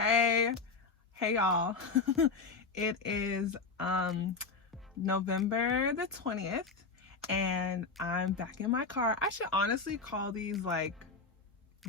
Hey, hey y'all. It is November the 20th and I'm back in my car. I should honestly call these like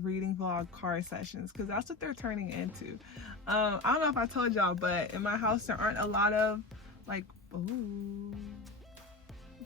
reading vlog car sessions because that's what they're turning into. I don't know if I told y'all, but in my house there aren't a lot of like, ooh,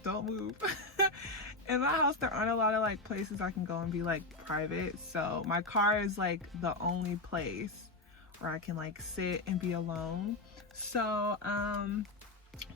don't move. In my house there aren't a lot of like places I can go and be like private, so my car is like the only place where I can like sit and be alone. So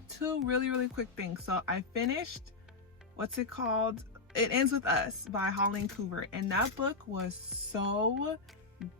two really quick things. So I finished, what's it called, It Ends With Us by Holly Coover, and that book was so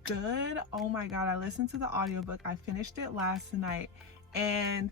good. Oh my god, I listened to the audiobook. I finished it last night, and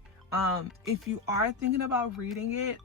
if you are thinking about reading it,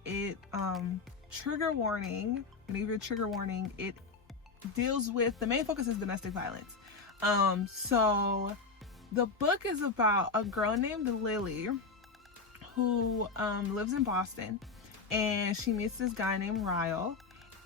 trigger warning, I'm gonna give you a trigger warning. It deals with, the main focus is domestic violence. So the book is about a girl named Lily who lives in Boston, and she meets this guy named Ryle,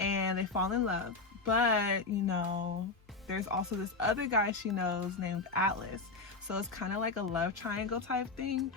and they fall in love. But you know, there's also this other guy she knows named Atlas, so it's kind of like a love triangle type thing.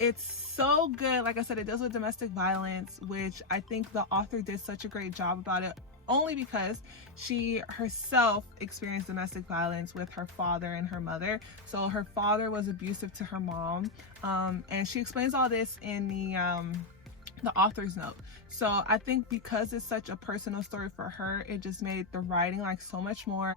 It's so good. Like I said, it deals with domestic violence, which I think the author did such a great job about it, only because she herself experienced domestic violence with her father and her mother. So her father was abusive to her mom, and she explains all this in the author's note. So I think because it's such a personal story for her, it just made the writing like so much more.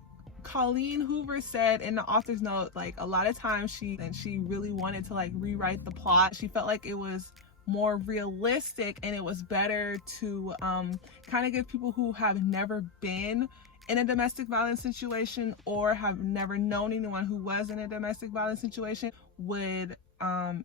Colleen Hoover said in the author's note, like a lot of times she really wanted to like rewrite the plot. She felt like it was more realistic and it was better to kind of give people who have never been in a domestic violence situation or have never known anyone who was in a domestic violence situation would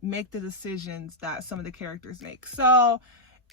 make the decisions that some of the characters make. So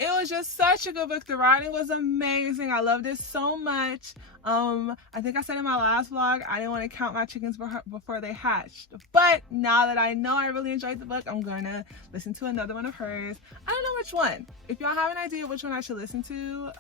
it was just such a good book. The writing was amazing. I loved it so much. I think I said in my last vlog, I didn't want to count my chickens before they hatched. But now that I know I really enjoyed the book, I'm going to listen to another one of hers. I don't know which one. If y'all have an idea which one I should listen to,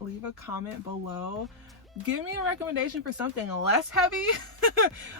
leave a comment below. Give me a recommendation for something less heavy.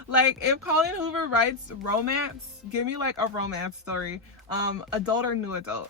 Like if Colleen Hoover writes romance, give me like a romance story, adult or new adult.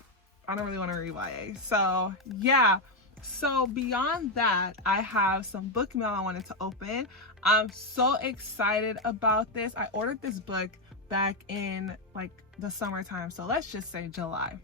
I don't really want to read YA. So yeah. So beyond that, I have some book mail I wanted to open. I'm so excited about this. I ordered this book back in like the summertime. So let's just say July.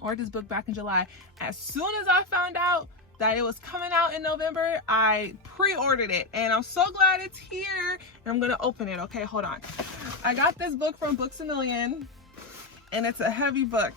Ordered this book back in July. As soon as I found out that it was coming out in November, I pre-ordered it, and I'm so glad it's here, and I'm gonna open it. Okay, hold on. I got this book from Books A Million, and it's a heavy book,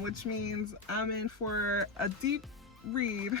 which means I'm in for a deep read.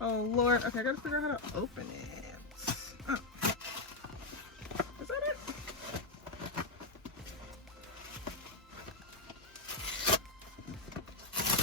Oh Lord. Okay, I gotta figure out how to open it. Oh. Is that it?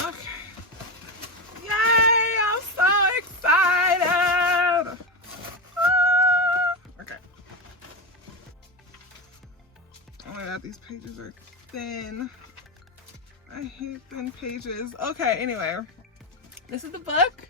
Okay. Yay! I'm so excited! Okay. Oh my god, these pages are thin. I hate thin pages. Okay, anyway. This is the book.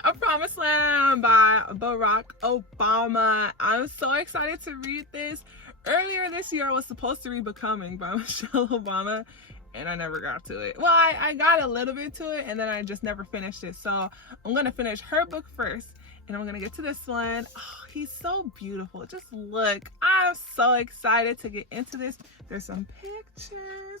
A Promised Land by Barack Obama. I'm so excited to read this. Earlier this year, I was supposed to read Becoming by Michelle Obama, and I never got to it. Well, I got a little bit to it, and then I just never finished it. So I'm gonna finish her book first, and I'm gonna get to this one. Oh, he's so beautiful. Just look. I'm so excited to get into this. There's some pictures.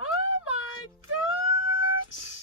Oh my gosh.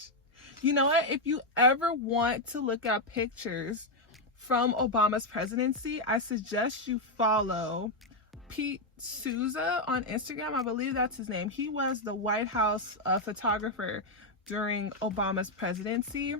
You know what? If you ever want to look at pictures from Obama's presidency, I suggest you follow Pete Souza on Instagram. I believe that's his name. He was the White House photographer during Obama's presidency,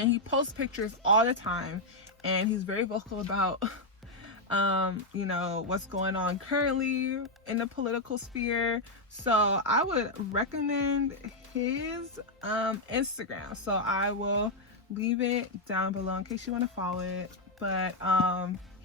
and he posts pictures all the time, and he's very vocal about you know, what's going on currently in the political sphere. So I would recommend his Instagram. So I will leave it down below in case you want to follow it. But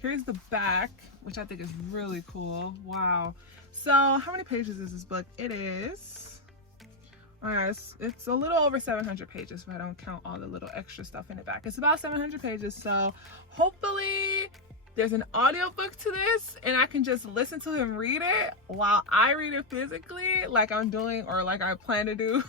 here's the back, which I think is really cool. Wow. So how many pages is this book? It is, it's a little over 700 pages if I don't count all the little extra stuff in the back. It's about 700 pages. So hopefully there's an audiobook to this and I can just listen to him read it while I read it physically, like I'm doing or like I plan to do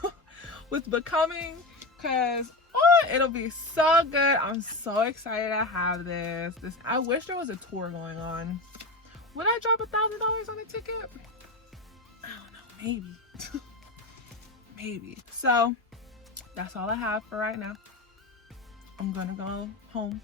with Becoming, because it'll be so good. I'm so excited I have this. I wish there was a tour going on. Would I drop $1,000 on a ticket? I don't know, maybe. Maybe. So that's all I have for right now. I'm gonna go home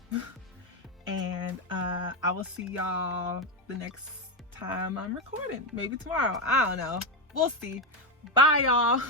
and I will see y'all the next time I'm recording. Maybe tomorrow. I don't know. We'll see. Bye, y'all.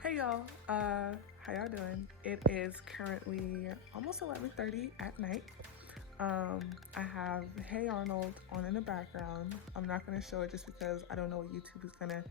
Hey, y'all. How y'all doing? It is currently almost 11:30 at night. I have Hey Arnold on in the background. I'm not gonna show it just because I don't know what YouTube is gonna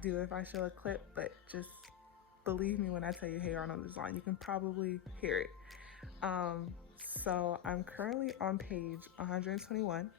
do if I show a clip, but just believe me when I tell you Hey Arnold is on. You can probably hear it. So I'm currently on page 121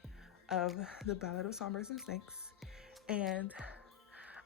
of the Ballad of Songbirds and Snakes, and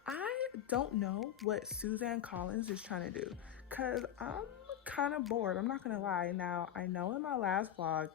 I don't know what Suzanne Collins is trying to do, because I'm kind of bored. I'm not gonna lie. Now, I know in my last vlog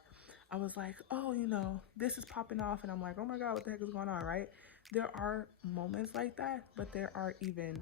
I was like, oh, you know, this is popping off, and I'm like, oh my god, what the heck is going on, right? There are moments like that, but there are even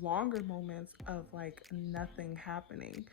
longer moments of like nothing happening.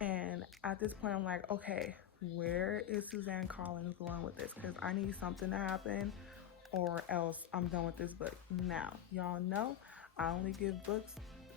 And at this point I'm like, okay, where is Suzanne Collins going with this? Because I need something to happen or else I'm done with this book. Now, y'all know I only give books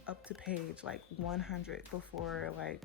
up to page like 100 before like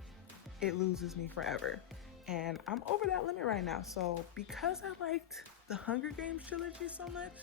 it loses me forever. And I'm over that limit right now. So because I liked the Hunger Games trilogy so much,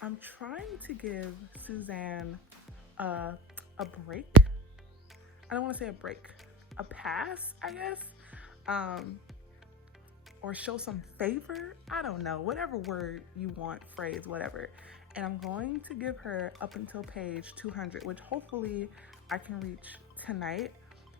I'm trying to give Suzanne a break. I don't want to say a break, a pass, I guess, or show some favor. I don't know, whatever word you want, phrase, whatever. And I'm going to give her up until page 200, which hopefully I can reach tonight,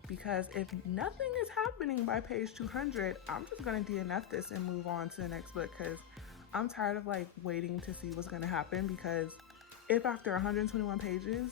because if nothing is happening by page 200, I'm just going to DNF this and move on to the next book, because I'm tired of like waiting to see what's going to happen. Because if after 121 pages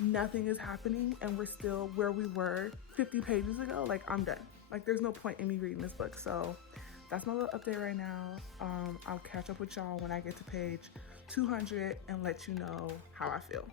nothing is happening and we're still where we were 50 pages ago, like I'm done. Like there's no point in me reading this book. So that's my little update right now. I'll catch up with y'all when I get to page 200 and let you know how I feel.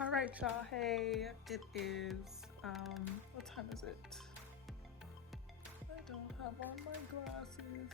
All right, y'all. Hey, it is what time is it? I don't have on my glasses.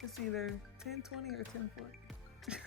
It's either 10:20 or 10:40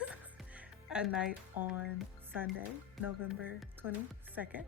at night on Sunday, November 22nd.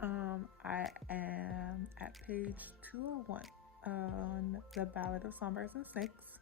I am at page 201 on the Ballad of Songbirds and Snakes.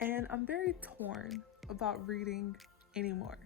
And I'm very torn about reading anymore,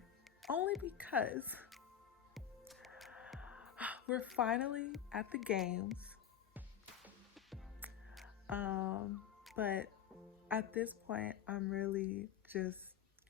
only because we're finally at the games. But at this point, I'm really just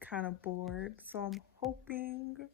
kind of bored. So I'm hoping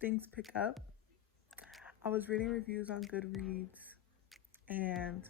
things pick up. I was reading reviews on Goodreads, and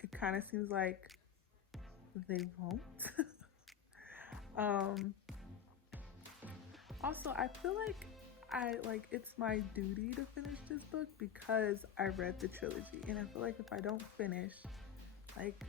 it kind of seems like they won't. Also, I feel like it's my duty to finish this book because I read the trilogy, and I feel like if I don't finish, like,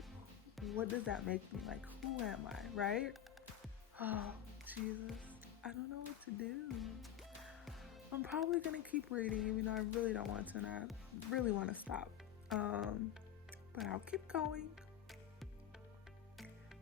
what does that make me? Like, who am I, right? Oh, Jesus, I don't know what to do. I'm probably gonna keep reading, even though I really don't want to, and I really want to stop. But I'll keep going.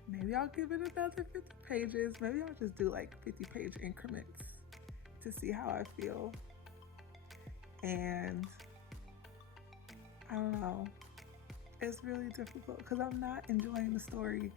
Maybe I'll give it another 50 pages. Maybe I'll just do like 50-page increments to see how I feel. And I don't know. It's really difficult because I'm not enjoying the story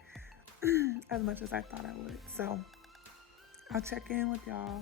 as much as I thought I would. So I'll check in with y'all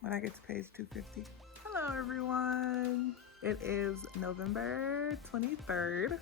when I get to page 250. Hello, everyone. It is November 23rd.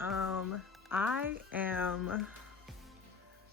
I am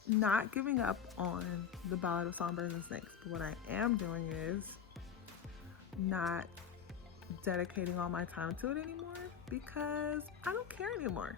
not giving up on the Ballad of Songbirds and Snakes, but what I am doing is not dedicating all my time to it anymore because I don't care anymore.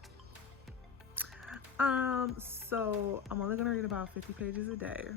So I'm only gonna read about 50 pages a day,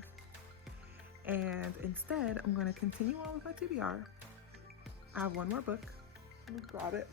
and instead I'm gonna continue on with my TBR. I have one more book. Let me grab it.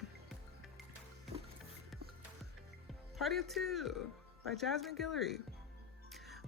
Party of Two by Jasmine Guillory.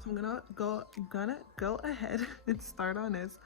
So I'm gonna go ahead and start on this.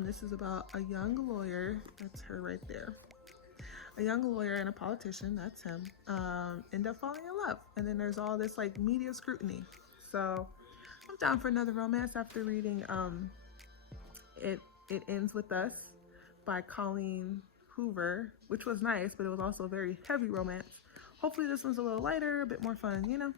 This is about a young lawyer. That's her right there. A young lawyer and a politician, that's him, end up falling in love. And then there's all this like media scrutiny. So I'm down for another romance after reading It Ends With Us by Colleen Hoover, which was nice, but it was also a very heavy romance. Hopefully this one's a little lighter, a bit more fun, you know?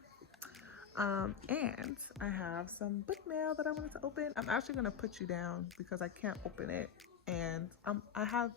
And I have some book mail that I wanted to open. I'm actually gonna put you down because I can't open it. And if I had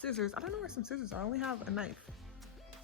scissors, I don't know where some scissors are. I only have a knife.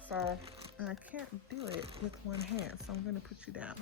So, and I can't do it with one hand. So I'm gonna put you down.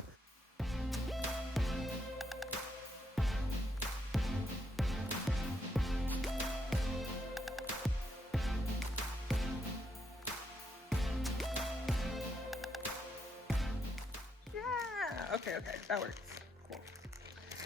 Okay, that works. Cool.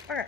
Okay.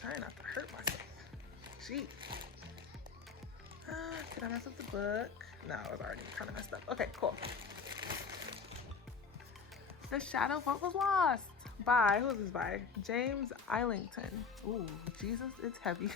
Trying not to hurt myself. Jeez. Did I mess up the book? No, it was already kind of messed up. Okay, cool. The Shadow What Was Lost by, who is this by? James Islington. Ooh, Jesus, it's heavy.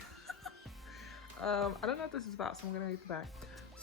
I don't know what this is about, so I'm gonna read the back.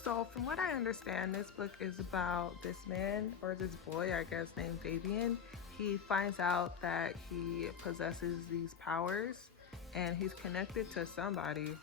So from what I understand, this book is about this man, or this boy, I guess, named Davian. He finds out that he possesses these powers and he's connected to somebody.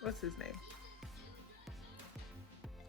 What's his name?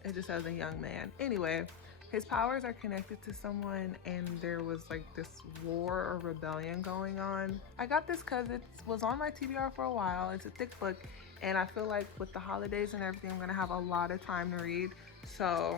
It just says a young man. Anyway, his powers are connected to someone and there was like this war or rebellion going on. I got this because it was on my TBR for a while. It's a thick book. And I feel like with the holidays and everything, I'm gonna have a lot of time to read. So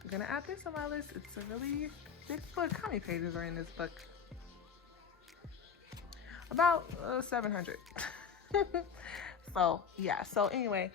I'm gonna add this on my list. It's a really thick book. How many pages are in this book? About 700. So yeah, so anyway,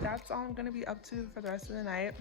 that's all I'm gonna be up to for the rest of the night.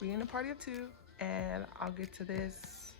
Reading The Party of Two, and I'll get to this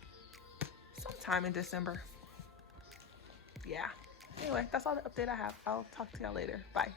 sometime in December. Yeah. Anyway, that's all the update I have. I'll talk to y'all later. Bye.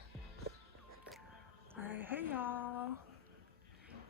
All right, hey y'all.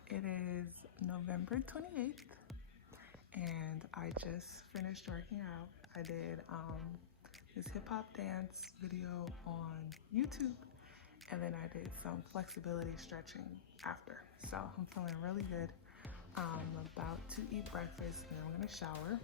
It is November 28th, and I just finished working out. I did this hip hop dance video on YouTube, and then I did some flexibility stretching after. So I'm feeling really good. I'm about to eat breakfast, and then I'm gonna shower.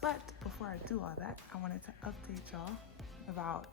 But before I do all that, I wanted to update y'all about,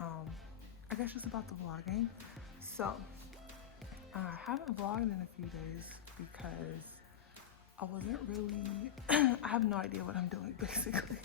I guess just about the vlogging. So, I haven't vlogged in a few days because I wasn't really, I have no idea what I'm doing basically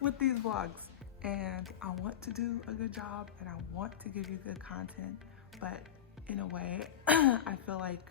with these vlogs. And I want to do a good job and I want to give you good content, but in a way, I feel like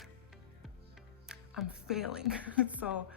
I'm failing. So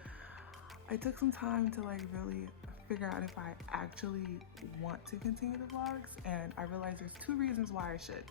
I took some time to like really figure out if I actually want to continue the vlogs, and I realized there's two reasons why I should.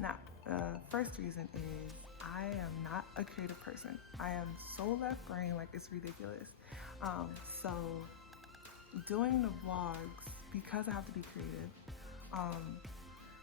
Now, first reason is I am not a creative person. I am so left brain, like it's ridiculous. So doing the vlogs, because I have to be creative,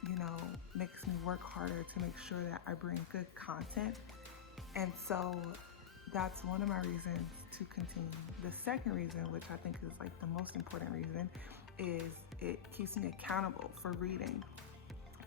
you know, makes me work harder to make sure that I bring good content. And so that's one of my reasons to continue. The second reason, which I think is like the most important reason, is it keeps me accountable for reading.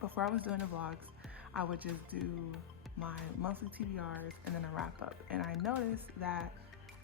Before I was doing the vlogs, I would just do my monthly TBRs and then a wrap up. And I noticed that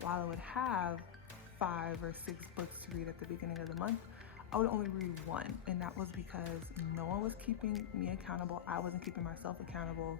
while I would have 5 or 6 books to read at the beginning of the month, I would only read one. And that was because no one was keeping me accountable. I wasn't keeping myself accountable.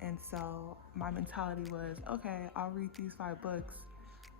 And so my mentality was, okay, I'll read these 5 books,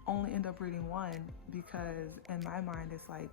only end up reading one, because in my mind it's like,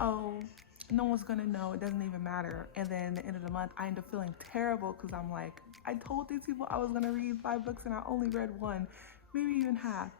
oh, no one's gonna know, it doesn't even matter. And then at the end of the month I end up feeling terrible because I'm like, I told these people I was gonna read 5 books and I only read one, maybe even half.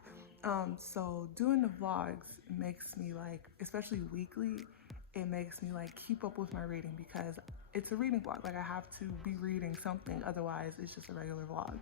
So doing the vlogs makes me like, especially weekly, it makes me like keep up with my reading because it's a reading vlog. Like I have to be reading something, otherwise it's just a regular vlog.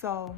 So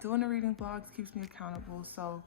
doing the reading vlogs keeps me accountable. So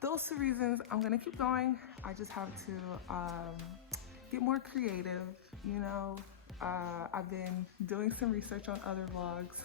those 2 reasons, I'm gonna keep going. I just have to get more creative, you know. I've been doing some research on other vlogs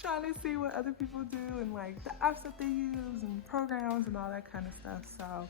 trying to see what other people do and like the apps that they use and programs and all that kind of stuff. So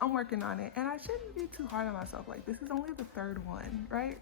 I'm working on it, and I shouldn't be too hard on myself. Like, this is only the third one, right?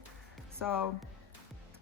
So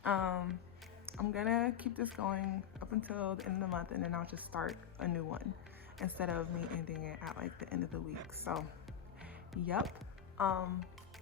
I'm gonna keep this going up until the end of the month, and then I'll just start a new one instead of me ending it at like the end of the week. So yep.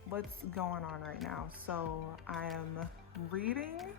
What's going on right now? So I am reading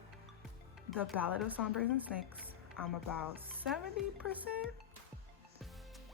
the Ballad of Songbirds and Snakes. I'm about 70%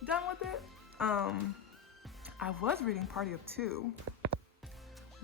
done with it. I was reading Party of Two,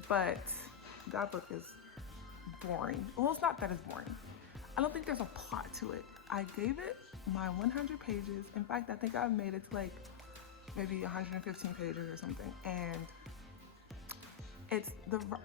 but that book is boring. Well, it's not that it's boring. I don't think there's a plot to it. I gave it my 100 pages. In fact, I think I've made it to like maybe 115 pages or something. And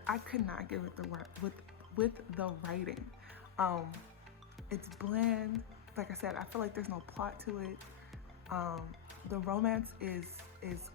I could not get with the writing. It's bland. Like I said, I feel like there's no plot to it. The romance is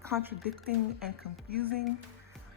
contradicting and confusing.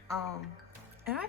And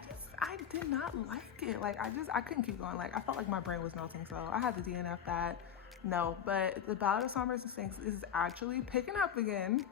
I did not like it. Like, I couldn't keep going. Like, I felt like my brain was melting, so I had to DNF that. No, but the Ballad of Songbirds and Snakes is actually picking up again.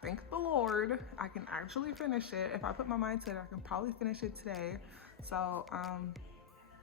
Thank the Lord. I can actually finish it. If I put my mind to it, I can probably finish it today. So,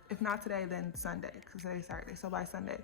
if not today, then Sunday, because today's Saturday, so by Sunday.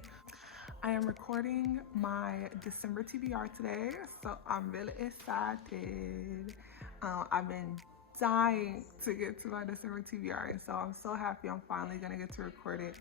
I am recording my December TBR today, so I'm really excited. I've been dying to get to my December TBR, and so I'm so happy I'm finally gonna get to record it.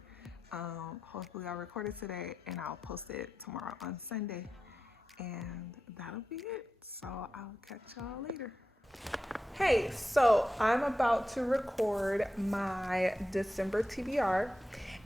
Hopefully I'll record it today and I'll post it tomorrow on Sunday, and that'll be it. So I'll catch y'all later. Hey, so I'm about to record my December TBR,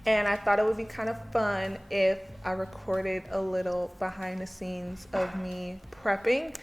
and I thought it would be kind of fun if I recorded a little behind the scenes of me prepping.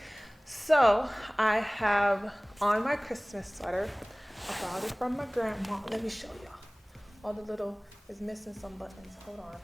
So I have on my Christmas sweater. I got it from my grandma. Let me show y'all. All the little, it's missing some buttons. Hold on.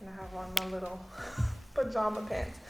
And I have on my little pajama pants.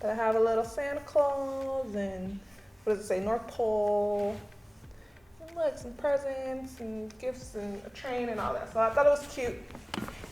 But I have a little Santa Claus and, what does it say, North Pole. And look, some presents and gifts and a train and all that. So I thought it was cute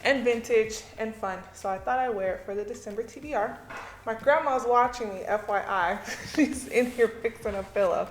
and vintage and fun. So I thought I'd wear it for the December TBR. My grandma's watching me, FYI. She's in here fixing a pillow.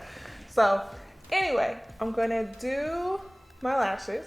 So anyway, I'm gonna do my lashes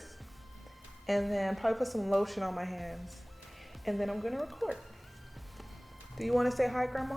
and then probably put some lotion on my hands. And then I'm gonna record. Do you wanna say hi, Grandma?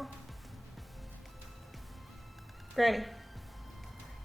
Granny,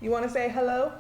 you wanna say hello?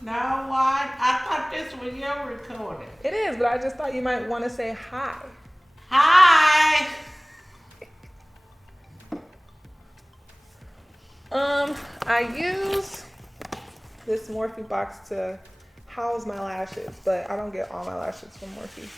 No, what? I thought this was your recording. It is, but I just thought you might wanna say hi. Hi! I use this Morphe box to house my lashes, but I don't get all my lashes from Morphe.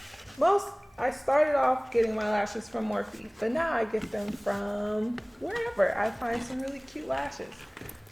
I started off getting my lashes from Morphe, but now I get them from wherever. I find some really cute lashes.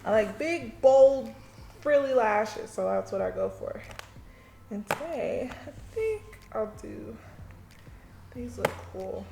I like big, bold, frilly lashes, so that's what I go for. And today, I think I'll do, these look cool.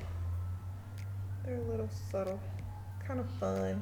They're a little subtle, kind of fun.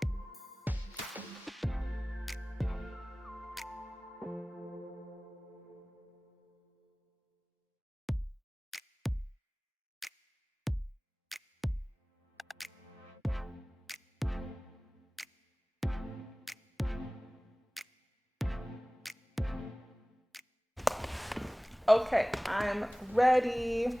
Okay, I'm ready.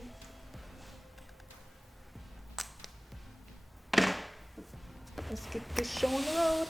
Let's get this show on the road.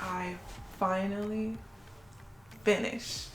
I finally finished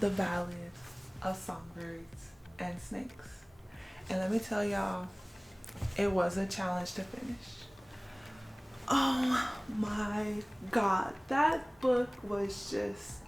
the Ballad of Songbirds and Snakes. And let me tell y'all, it was a challenge to finish. Oh my God, that book was just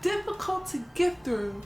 difficult to get through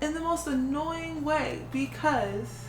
in the most annoying way because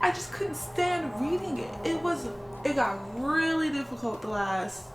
I just couldn't stand reading it. It got really difficult the last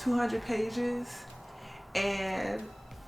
200 pages, and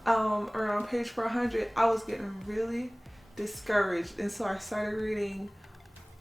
around page 400, I was getting really discouraged, and so I started reading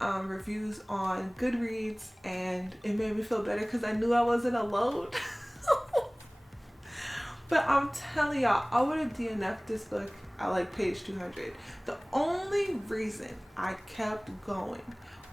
reviews on Goodreads, and it made me feel better because I knew I wasn't alone. But I'm telling y'all, I would have DNF'd this book at like page 200. The only reason I kept going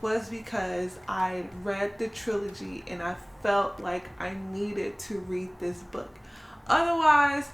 was because I read the trilogy and I felt like I needed to read this book. Otherwise,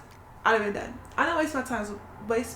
I'd have been done. I don't waste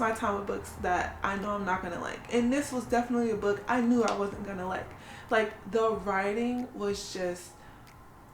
my time with books that I know I'm not gonna like. And this was definitely a book I knew I wasn't gonna like. Like, the writing was just,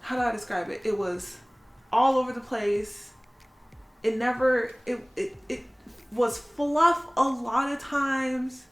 how do I describe it? It was all over the place. It was fluff a lot of times.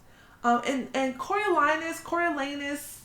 And Coriolanus,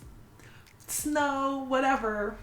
Snow, whatever,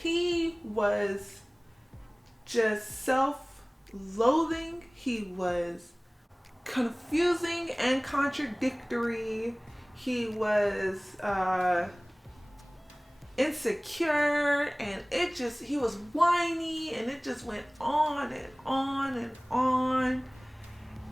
he was just self-loathing. He was confusing and contradictory. He was insecure, and he was whiny, and it just went on and on and on,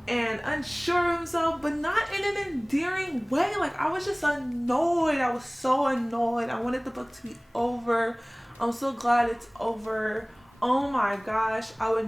and unsure of himself, but not in an endearing way. Like, I was just annoyed. I was so annoyed. I wanted the book to be over. I'm so glad it's over. Oh my gosh, I was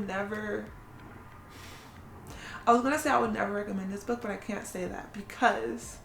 gonna say I would never recommend this book, but I can't say that because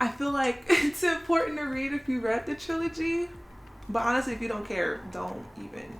I feel like it's important to read if you read the trilogy. But honestly, if you don't care, don't even.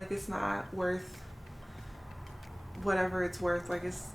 Like, it's not worth whatever it's worth. Like, it's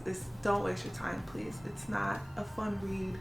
don't waste your time, please. It's not a fun read.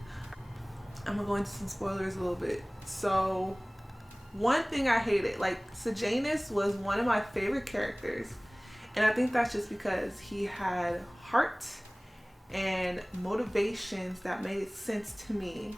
I'm gonna go into some spoilers a little bit. So, one thing I hated, like, Sejanus was one of my favorite characters. And I think that's just because he had heart and motivations that made sense to me.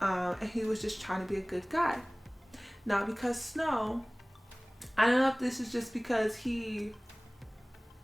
And he was just trying to be a good guy. Now, because Snow, I don't know if this is just because he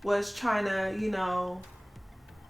was trying to,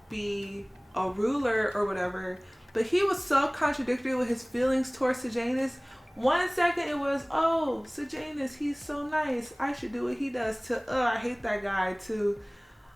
be a ruler or whatever, but he was so contradictory with his feelings towards Sejanus. One second it was, oh, Sejanus, he's so nice, I should do what he does, to, I hate that guy, to,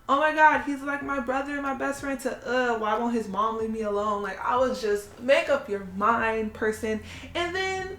oh my god, he's like my brother and my best friend, to, why won't his mom leave me alone? Like, I was just, make up your mind person. And then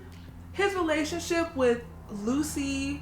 his relationship with Lucy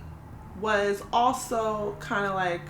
was also kind of like,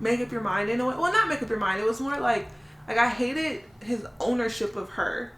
make up your mind in a way. Well, not make up your mind. It was more like I hated his ownership of her.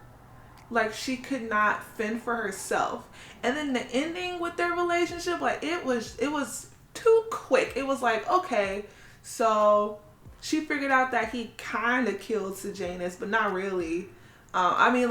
Like, she could not fend for herself. And then the ending with their relationship, like, it was too quick. It was like, okay, so she figured out that he kind of killed Sejanus, but not really. I mean,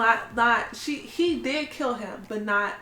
he did kill him, but not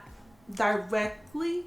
directly.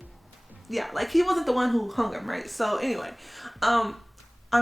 Yeah, like, he wasn't the one who hung him, right? So anyway, I'm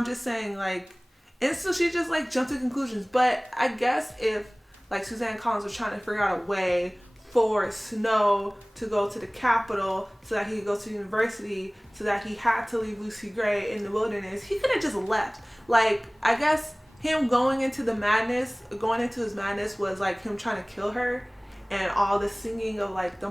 just saying, like, and so she just, like, jumped to conclusions. But I guess if, like, Suzanne Collins was trying to figure out a way for Snow to go to the capital so that he could go to university, so that he had to leave Lucy Gray in the wilderness, he could have just left. Like, I guess him going into his madness was, like, him trying to kill her, and all the singing of, like, the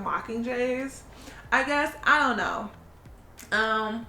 Mockingjays. I guess, I don't know. I'm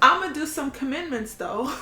gonna do some commendments though.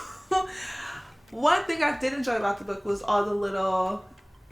One thing I did enjoy about the book was all the little,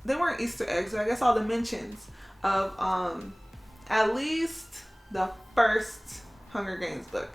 they weren't Easter eggs, but I guess all the mentions of at least the first Hunger Games book.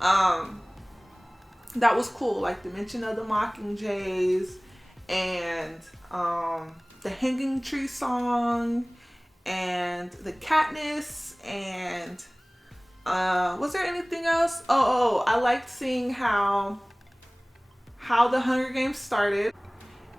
That was cool, like the mention of the Mockingjays and the Hanging Tree song and the Katniss, and was there anything else? Oh, I liked seeing how the Hunger Games started,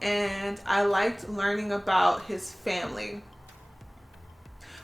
and I liked learning about his family.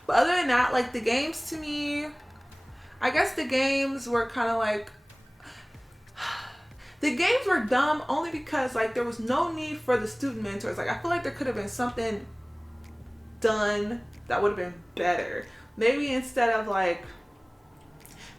But other than that, like, the games, to me, I guess the games were kind of like, the games were dumb only because, like, there was no need for the student mentors. Like, I feel like there could have been something done that would have been better. Maybe instead of, like,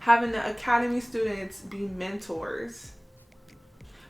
having the academy students be mentors.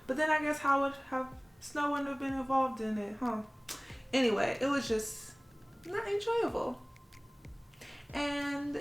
But then I guess Snow wouldn't have been involved in it, huh? Anyway, it was just not enjoyable. And,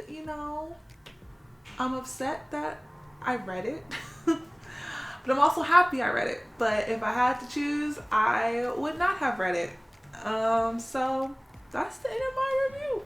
I'm upset that I read it. But I'm also happy I read it. But if I had to choose, I would not have read it. So that's the end of my review.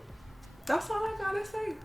That's all I gotta say.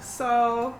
So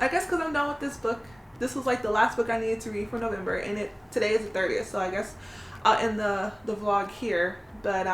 I guess because I'm done with this book, this was like the last book I needed to read for November, and today is the 30th, so I guess I'll end the vlog here. But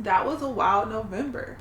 that was a wild November.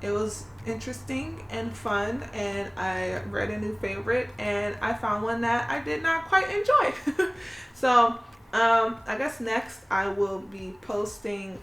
It was interesting and fun, and I read a new favorite, and I found one that I did not quite enjoy. So I guess next I will be posting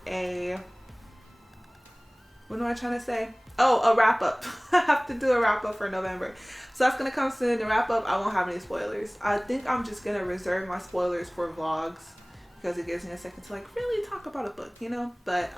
what am I trying to say? Oh, a wrap up. I have to do a wrap up for November. So that's going to come soon. The wrap up, I won't have any spoilers. I think I'm just going to reserve my spoilers for vlogs because it gives me a second to like really talk about a book, you know? But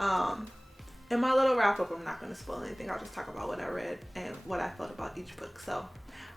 in my little wrap up, I'm not going to spoil anything. I'll just talk about what I read and what I thought about each book. So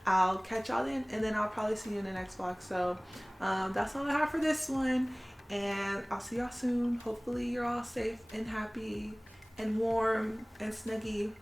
I'll catch y'all then, and then I'll probably see you in the next vlog. So that's all I have for this one, and I'll see y'all soon. Hopefully you're all safe and happy and warm and snuggy.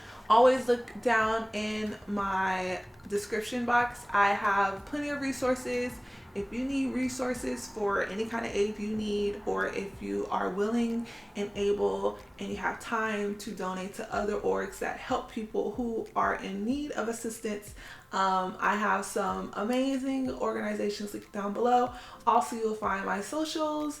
Always look down in my description box. I have plenty of resources. If you need resources for any kind of aid you need, or if you are willing and able and you have time to donate to other orgs that help people who are in need of assistance, I have some amazing organizations linked down below. Also, you'll find my socials,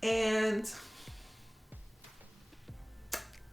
and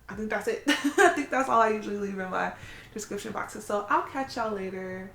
I think that's it. I think that's all I usually leave in my description boxes. So I'll catch y'all later.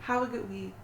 Have a good week.